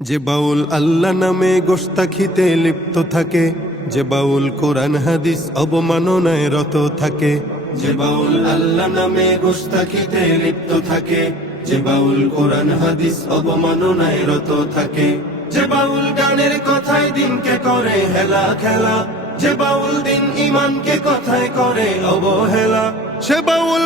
যে বাউল আল্লাহ নামে গোস্তাখিতে লিপ্ত থাকে, যে বাউল কোরআন হাদিস অবমাননায় রত থাকে। যে বাউল আল্লাহ নামে গোস্তাখিতে লিপ্ত থাকে, যে বাউল কোরআন হাদিস অবমাননায় রত থাকে। যে বাউল গানের কথায় দিনকে করে হেলা খেলা, যে বাউল দিন ইমানকে কথায় করে অবহেলা। সে বাউল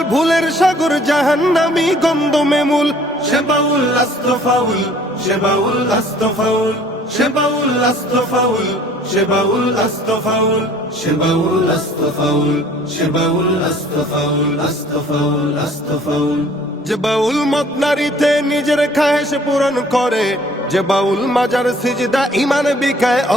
ভুলের সাগর জাহান্নামী গন্ধমে মূল, সে বাউল আস্ত ফাউল, সে বাউল আস্ত ফাউল, সে বাউল আস্ত ফাউল, সে বাউল আস্ত ফাউল, সে বাউল আস্ত ফাউল, সে বাউল আস্ত ফাউল, আস্ত ফাউল, আস্ত ফাউল। যে বাউল মদ নারীতে নিজের খায়েশ পূরণ করে, যে বাউল মাজার সিজদা ইমান বিকায়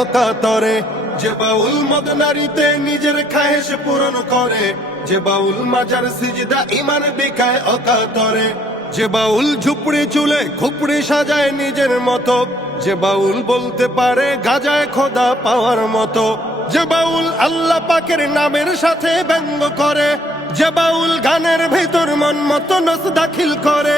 অকাতরে। যে বাউল মদ নারীতে নিজের খায়েশ পূরণ করে, যে বাউল মাজার সিজদা ইমান বিকায় অকাতরে। যে বাউল ঝুপড়ি চুলে খুপড়ি সাজায় নিজের মতো, যে বাউল বলতে পারে গাজায় খোদা পাওয়ার মতো। যে বাউল আল্লাহ পাকের নামের সাথে ব্যঙ্গ করে, যে বাউল গানের ভিতর মন মতো নস দাখিল করে।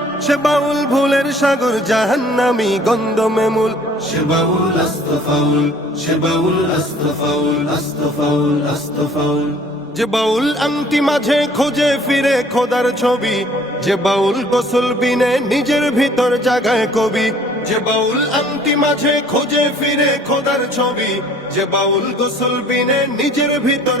সে বাউল ভুলের সাগর জাহান্নামী গন্ধমে মূল, সে বাউল আস্ত ফাউল, সে বাউল আস্ত ফাউল, আস্ত ফাউল, আস্ত ফাউল। যে বাউল আংটি মাঝে খোঁজে ফিরে খোদার ছবি, যে বাউল গোসল বিনে নিজের ভিতর জাগায় কবি। যে বাউল আংটি মাঝে খোঁজে ফিরে খোদার ছবি, যে বাউল গোসল বিনে নিজের ভিতর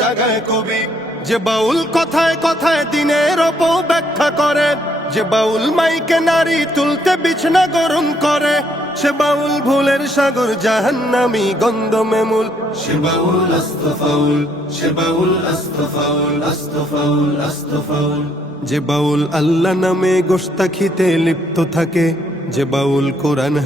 জাগায় কবি। যে বাউল কথায় কথায় দিনের অপব্যাখ্যা করে, যে বাউল মাইকে নারী তুলতে বিছনা গরম করে। সে বাউল ভুলের সাগর জাহান্নামী গন্ধমে মূল, সে বাউল আস্ত ফাউল, সে বাউল আস্ত ফাউল, আস্ত ফাউল, আস্ত ফাউল। যে বাউল আল্লাহ নামে গোস্তাখিতে লিপ্ত থাকে, যে বাউল কোরআন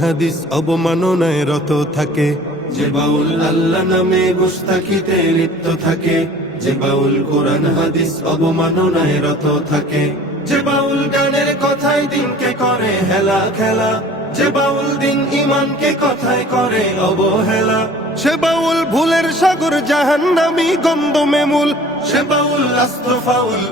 হাদিস অবমাননায় রত থাকে। যে বাউল আল্লাহ নামে গোস্তাখিতে লিপ্ত থাকে, যে বাউল কোরআন হাদিস অবমাননায় রত থাকে। যে বাউল গানের কথায় দিনকে করে হেলা খেলা, যে বাউল দিন ইমানকে কথায় করে অবহেলা। সে বাউল ভুলের সাগর জাহান্নামী গন্ধমে মূল, সে বাউল আস্ত ফাউল,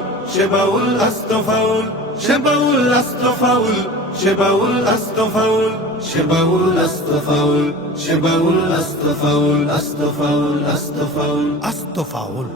সে বাউল আস্ত ফাউল, সে বাউল আস্ত ফাউল, সে বাউল আস্ত ফাউল, সে বাউল আস্ত ফাউল, সে বাউল আস্ত ফাউল, আস্ত ফাউল, আস্ত ফাউল, আস্ত ফাউল।